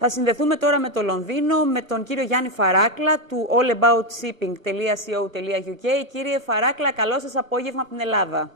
Θα συνδεθούμε τώρα με το Λονδίνο, με τον κύριο Γιάννη Φαράκλα του allaboutShipping.co.uk. Κύριε Φαράκλα, καλό σας απόγευμα από την Ελλάδα.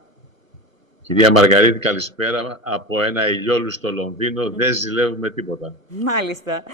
Κυρία Μαργαρίτη, καλησπέρα από ένα ηλιόλουστο Λονδίνο. Δεν ζηλεύουμε τίποτα. Μάλιστα.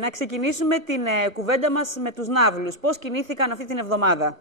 Να ξεκινήσουμε την κουβέντα μας με τους ναύλους. Πώς κινήθηκαν αυτή την εβδομάδα?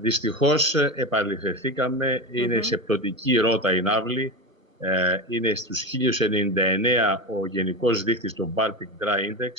Δυστυχώς επαληθευθήκαμε. Είναι σε πτωτική ρότα η ναύλη. Είναι στους 1099 ο γενικός δείκτης του Baltic Dry Index,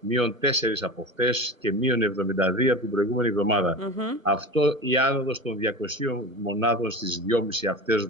-4 από χτες και -72 από την προηγούμενη εβδομάδα. Αυτό, η άνοδος των 200 μονάδων στις 2,5 αυτές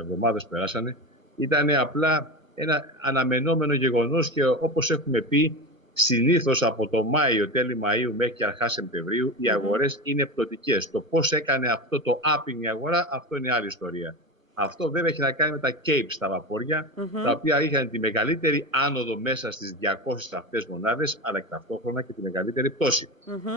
εβδομάδες περάσανε, ήταν απλά ένα αναμενόμενο γεγονός και όπως έχουμε πει, συνήθως από το Μάιο, τέλη Μαΐου μέχρι και αρχά Σεπτεμβρίου, οι αγορές είναι πτωτικές. Το πώς έκανε αυτό το upping η αγορά, αυτό είναι άλλη ιστορία. Αυτό βέβαια έχει να κάνει με τα Capes, τα βαπόρια, τα οποία είχαν τη μεγαλύτερη άνοδο μέσα στις 200 αυτές μονάδες, αλλά και ταυτόχρονα και τη μεγαλύτερη πτώση.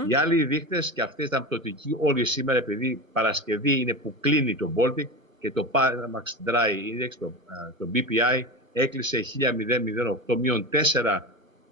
Οι άλλοι δείχτες, και αυτές ήταν πτωτικοί όλοι σήμερα, επειδή Παρασκευή είναι που κλείνει το Baltic και το Panamax Dry Index, το BPI, έκλεισε 1008, -4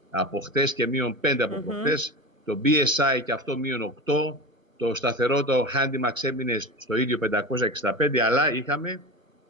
από χτες και -5 από προχτές. Το BSI και αυτό -8. Το σταθερό το Handymax έμεινε στο ίδιο 565, αλλά είχαμε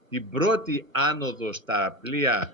την πρώτη άνοδο στα πλοία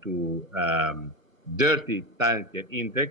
του Dirty Tanker Index,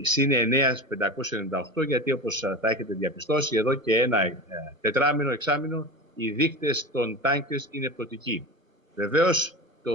συν 9.598, γιατί όπως θα έχετε διαπιστώσει εδώ και ένα τετράμινο, εξάμηνο, οι δείκτες των tankers είναι πτωτικοί. Βεβαίως, το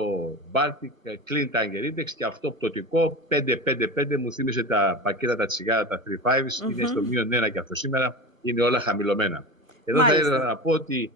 Baltic Clean Tanker Index και αυτό πτωτικό 555 μου θύμισε τα πακέτα τα τσιγάρα, τα 3-5s, είναι στο -1 και αυτό σήμερα, είναι όλα χαμηλωμένα. Εδώ θα ήθελα να πω ότι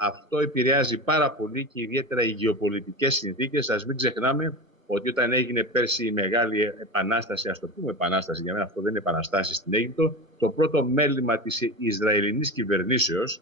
αυτό επηρεάζει πάρα πολύ και ιδιαίτερα οι γεωπολιτικές συνθήκες. Ας μην ξεχνάμε ότι όταν έγινε πέρσι η μεγάλη επανάσταση, ας το πούμε επανάσταση, για μένα αυτό δεν είναι επαναστάση στην Αίγυπτο, το πρώτο μέλημα της Ισραηλινής κυβερνήσεως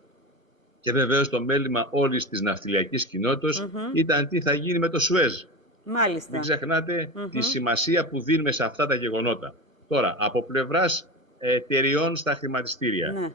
και βεβαίως το μέλημα όλης της ναυτιλιακής κοινότητας ήταν τι θα γίνει με το Σουέζ. Μάλιστα. Μην ξεχνάτε τη σημασία που δίνουμε σε αυτά τα γεγονότα. Τώρα, από πλευράς εταιριών στα χρηματιστήρια,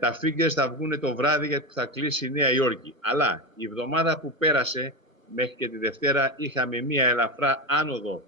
τα figures θα βγουν το βράδυ γιατί θα κλείσει η Νέα Υόρκη. Αλλά η εβδομάδα που πέρασε μέχρι και τη Δευτέρα είχαμε μία ελαφρά άνοδο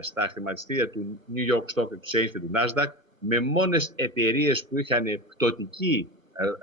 στα χρηματιστήρια του New York Stock Exchange και του Nasdaq, με μόνες εταιρείες που είχαν πτωτική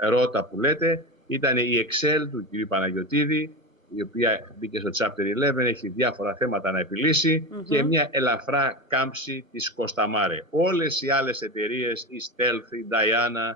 ρότα που λέτε, ήταν η Excel του κ. Παναγιωτίδη, η οποία μπήκε στο Chapter 11, έχει διάφορα θέματα να επιλύσει, και μια ελαφρά κάμψη της Κοσταμάρε. Όλες οι άλλες εταιρείες, η Stealth, η Diana,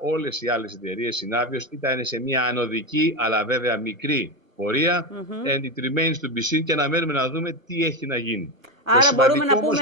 όλες οι άλλες εταιρείες, η Navios, ήταν σε μια ανωδική, αλλά βέβαια μικρή πορεία, and it remains to be seen, και αναμένουμε να δούμε τι έχει να γίνει. Άρα μπορούμε να πούμε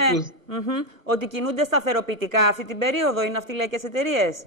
ότι κινούνται σταθεροποιητικά αυτή την περίοδο οι ναυτιλιακές εταιρείες.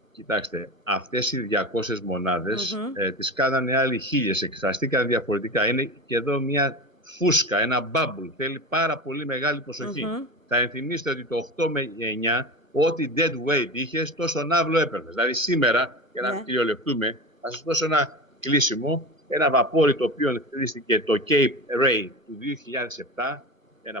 Κοιτάξτε, αυτές οι 200 μονάδες τις κάνανε άλλοι 1000, εκφραστήκαν διαφορετικά. Είναι και εδώ μια φούσκα, ένα bubble, θέλει πάρα πολύ μεγάλη προσοχή. Θα ενθυμίσετε ότι το 8 με 9, ό,τι dead weight είχες, τόσο ναύλο έπαιρνες. Δηλαδή σήμερα, για να κυριολεπτούμε, θα σας δώσω ένα κλείσιμο, ένα βαπόρι το οποίο χρήστηκε το Cape Ray του 2007, ένα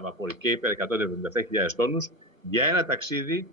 βαπόρι Cape, 177.000 τόνους, για ένα ταξίδι,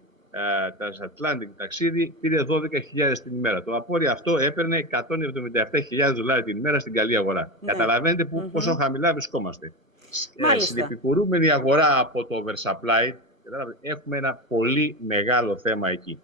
Transatlantic ταξίδι, πήρε 12.000 την ημέρα. Το βαπόρι αυτό έπαιρνε 177.000 δολάρια την ημέρα στην καλή αγορά. Καταλαβαίνετε πόσο χαμηλά βρισκόμαστε. Στην επικουρούμενη αγορά από το oversupply, έχουμε ένα πολύ μεγάλο θέμα εκεί.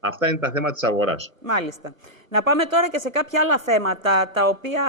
Αυτά είναι τα θέματα της αγοράς. Μάλιστα. Να πάμε τώρα και σε κάποια άλλα θέματα, τα οποία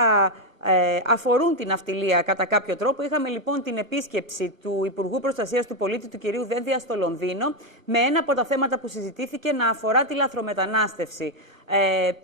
αφορούν την ναυτιλία κατά κάποιο τρόπο. Είχαμε λοιπόν την επίσκεψη του Υπουργού Προστασίας του Πολίτη, του κυρίου Δένδια, στο Λονδίνο, με ένα από τα θέματα που συζητήθηκε να αφορά τη λαθρομετανάστευση.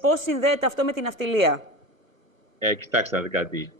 Πώς συνδέεται αυτό με την ναυτιλία? Κοιτάξτε να δείτε κάτι.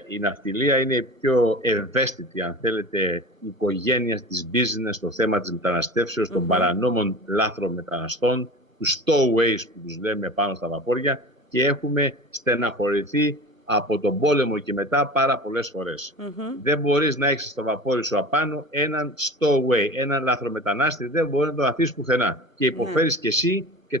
Η ναυτιλία είναι πιο ευαίσθητη, αν θέλετε, οικογένεια της business στο θέμα της μεταναστεύσεως, των παρανόμων λάθρομεταναστών, τους stowaways που τους λέμε πάνω στα βαπόρια, και έχουμε στεναχωρηθεί από τον πόλεμο και μετά πάρα πολλές φορές. Δεν μπορείς να έχεις στο βαπόρι σου απάνω έναν stowaway, έναν λαθρομετανάστη, δεν μπορεί να το αφήσεις πουθενά. Και υποφέρεις και εσύ και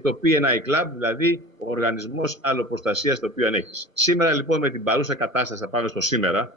το PNI Club, δηλαδή ο οργανισμός αλλοπροστασίας το οποίο έχεις. Σήμερα λοιπόν, με την παρούσα κατάσταση, θα πάμε στο σήμερα,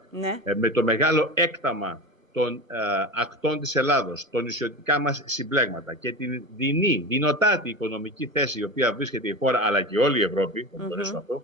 με το μεγάλο έκταμα των ακτών της Ελλάδος, των νησιωτικά μας συμπλέγματα και την δεινοτάτη οικονομική θέση η οποία βρίσκεται η χώρα, αλλά και όλη η Ευρώπη, αυτό,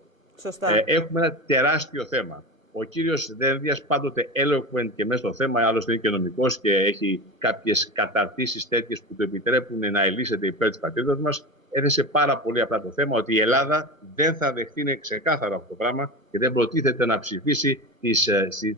έχουμε ένα τεράστιο θέμα. Ο κύριος Δένδιας πάντοτε eloquent και μέσα στο θέμα, άλλωστε είναι και νομικός και έχει κάποιες καταρτήσεις τέτοιες που του επιτρέπουν να ελύσεται υπέρ της πατρίδας μας, έθεσε πάρα πολύ απλά το θέμα ότι η Ελλάδα δεν θα δεχτεί, είναι ξεκάθαρο αυτό το πράγμα, και δεν προτίθεται να ψηφίσει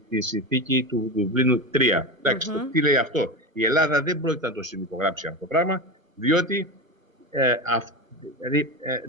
τη συνθήκη του Δουβλίνου 3. Εντάξει, τι λέει αυτό? Η Ελλάδα δεν πρόκειται να το συνυπογράψει αυτό το πράγμα, διότι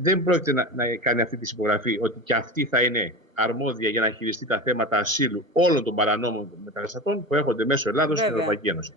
δεν πρόκειται να κάνει αυτή τη συμπογραφή, ότι και αυτή θα είναι αρμόδια για να χειριστεί τα θέματα ασύλου όλων των παρανόμων μεταναστών που έρχονται μέσω Ελλάδος στην Ευρωπαϊκή Ένωση.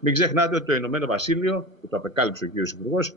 Μην ξεχνάτε ότι το Ηνωμένο Βασίλειο, που το απεκάλυψε ο κ. Υπουργός,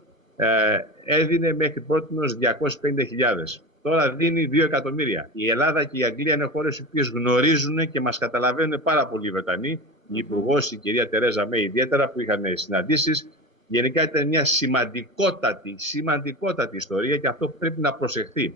έδινε μέχρι πρότινος 250.000. Τώρα δίνει 2 εκατομμύρια. Η Ελλάδα και η Αγγλία είναι χώρες οι οποίες γνωρίζουν και μας καταλαβαίνουν πάρα πολύ οι Βρετανοί. Η Υπουργός, η κυρία Τερέζα Μέη ιδιαίτερα, που είχαν συναντήσεις. Γενικά ήταν μια σημαντικότατη ιστορία και αυτό πρέπει να προσεχθεί.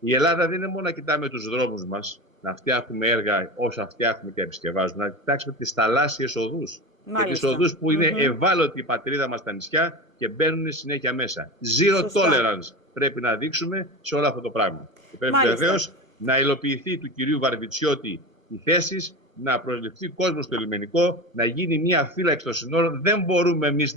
Η Ελλάδα δεν είναι μόνο να κοιτάμε τους δρόμους μας, να φτιάχνουμε έργα όσα φτιάχνουμε και επισκευάζουμε, να κοιτάξουμε τις θαλάσσιες οδούς. Και τις οδούς που είναι ευάλωτη η πατρίδα μας στα νησιά και μπαίνουν συνέχεια μέσα. Zero tolerance πρέπει να δείξουμε σε όλο αυτό το πράγμα. Και πρέπει βεβαίως να υλοποιηθεί του κυρίου Βαρβιτσιώτη οι θέσεις, να προσληφθεί κόσμο στο λιμενικό, να γίνει μια φύλαξη των συνόρων. Δεν μπορούμε εμείς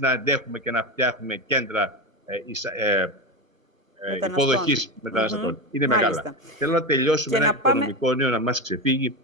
να αντέχουμε και να φτιάχνουμε κέντρα υποδοχής μεταναστών. Είναι μεγάλα. Θέλω να τελειώσω με ένα οικονομικό νέο να μας ξεφύγει.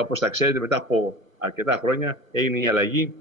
Όπως θα ξέρετε, μετά από αρκετά χρόνια έγινε η αλλαγή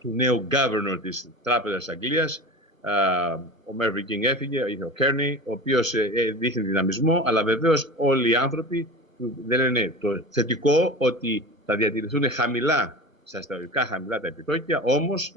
του νέου governor της Τράπεζας Αγγλίας. Ο Μέρβιν Κίνγκ έφυγε, ήρθε ο Κέρνι, ο οποίος δείχνει δυναμισμό, αλλά βεβαίως όλοι οι άνθρωποι δεν είναι το θετικό ότι θα διατηρηθούν χαμηλά, στα ιστορικά χαμηλά τα επιτόκια, όμως,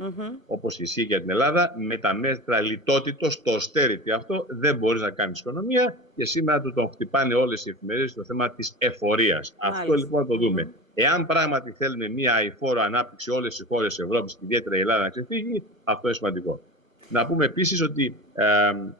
όπως ισχύει για την Ελλάδα, με τα μέτρα λιτότητος, το austerity αυτό, δεν μπορείς να κάνεις οικονομία και σήμερα τον χτυπάνε όλες οι εφημερίδες στο θέμα της εφορίας. Αυτό λοιπόν να το δούμε. Εάν πράγματι θέλουμε μια αειφόρο ανάπτυξη όλες οι χώρες της Ευρώπης και ιδιαίτερα η Ελλάδα να ξεφύγει, αυτό είναι σημαντικό. Να πούμε επίσης ότι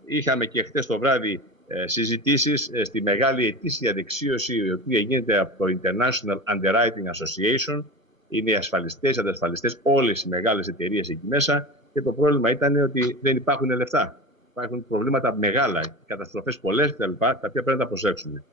είχαμε και χτες το βράδυ συζητήσεις στη μεγάλη ετήσια δεξίωση η οποία γίνεται από το International Underwriting Association. Είναι οι ασφαλιστές, οι αντασφαλιστές, όλες οι μεγάλες εταιρείες εκεί μέσα και το πρόβλημα ήταν ότι δεν υπάρχουν λεφτά. Υπάρχουν προβλήματα μεγάλα, καταστροφές πολλές κτλ. Τα οποία πρέπει να τα προσέξουμε.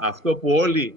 Αυτό που όλοι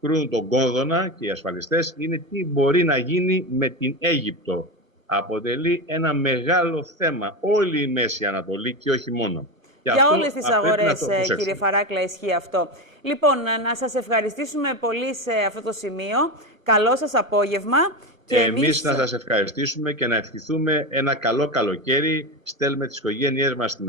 κρούν τον κόδωνα και οι ασφαλιστές είναι τι μπορεί να γίνει με την Αίγυπτο. Αποτελεί ένα μεγάλο θέμα όλη η Μέση Ανατολή και όχι μόνο. Για όλες τις αγορές, κύριε Φαράκλα, ισχύει αυτό. Λοιπόν, να σας ευχαριστήσουμε πολύ σε αυτό το σημείο. Καλό σας απόγευμα. Και εμείς να σας ευχαριστήσουμε και να ευχηθούμε ένα καλό καλοκαίρι. Στέλνουμε τις οικογένειές μας στην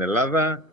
Ελλάδα.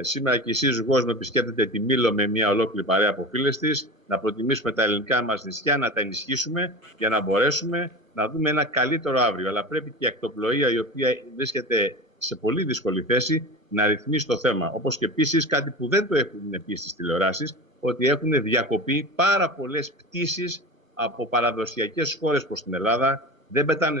Σήμερα και η σύζυγός μου επισκέπτεται τη Μήλο με μια ολόκληρη παρέα από φίλες της. Να προτιμήσουμε τα ελληνικά μας νησιά, να τα ενισχύσουμε για να μπορέσουμε να δούμε ένα καλύτερο αύριο. Αλλά πρέπει και η ακτοπλοεία, η οποία βρίσκεται σε πολύ δύσκολη θέση, να ρυθμίσει το θέμα. Όπως και επίσης κάτι που δεν το έχουν πει στις τηλεοράσεις, ότι έχουν διακοπεί πάρα πολλές πτήσεις από παραδοσιακές χώρες προς την Ελλάδα. Δεν πετάνε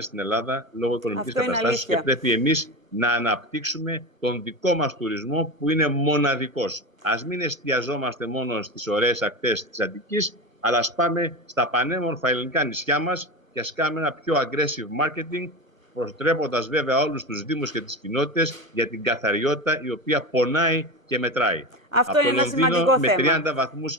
στην Ελλάδα λόγω οικονομικής καταστάσεως και πρέπει εμείς να αναπτύξουμε τον δικό μας τουρισμό που είναι μοναδικός. Ας μην εστιαζόμαστε μόνο στις ωραίες ακτές της Αττικής, αλλά ας πάμε στα πανέμορφα ελληνικά νησιά μας και ας κάνουμε ένα πιο aggressive marketing, προστρέποντας βέβαια όλους τους δήμους και τις κοινότητες για την καθαριότητα η οποία πονάει και μετράει. Αυτό είναι ένα σημαντικό θέμα. Με 30 βαθμούς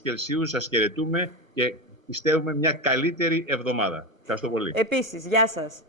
Κελσίου σας χαιρετούμε και πιστεύουμε μια καλύτερη εβδομάδα. Ευχαριστώ πολύ. Επίσης, γεια σας.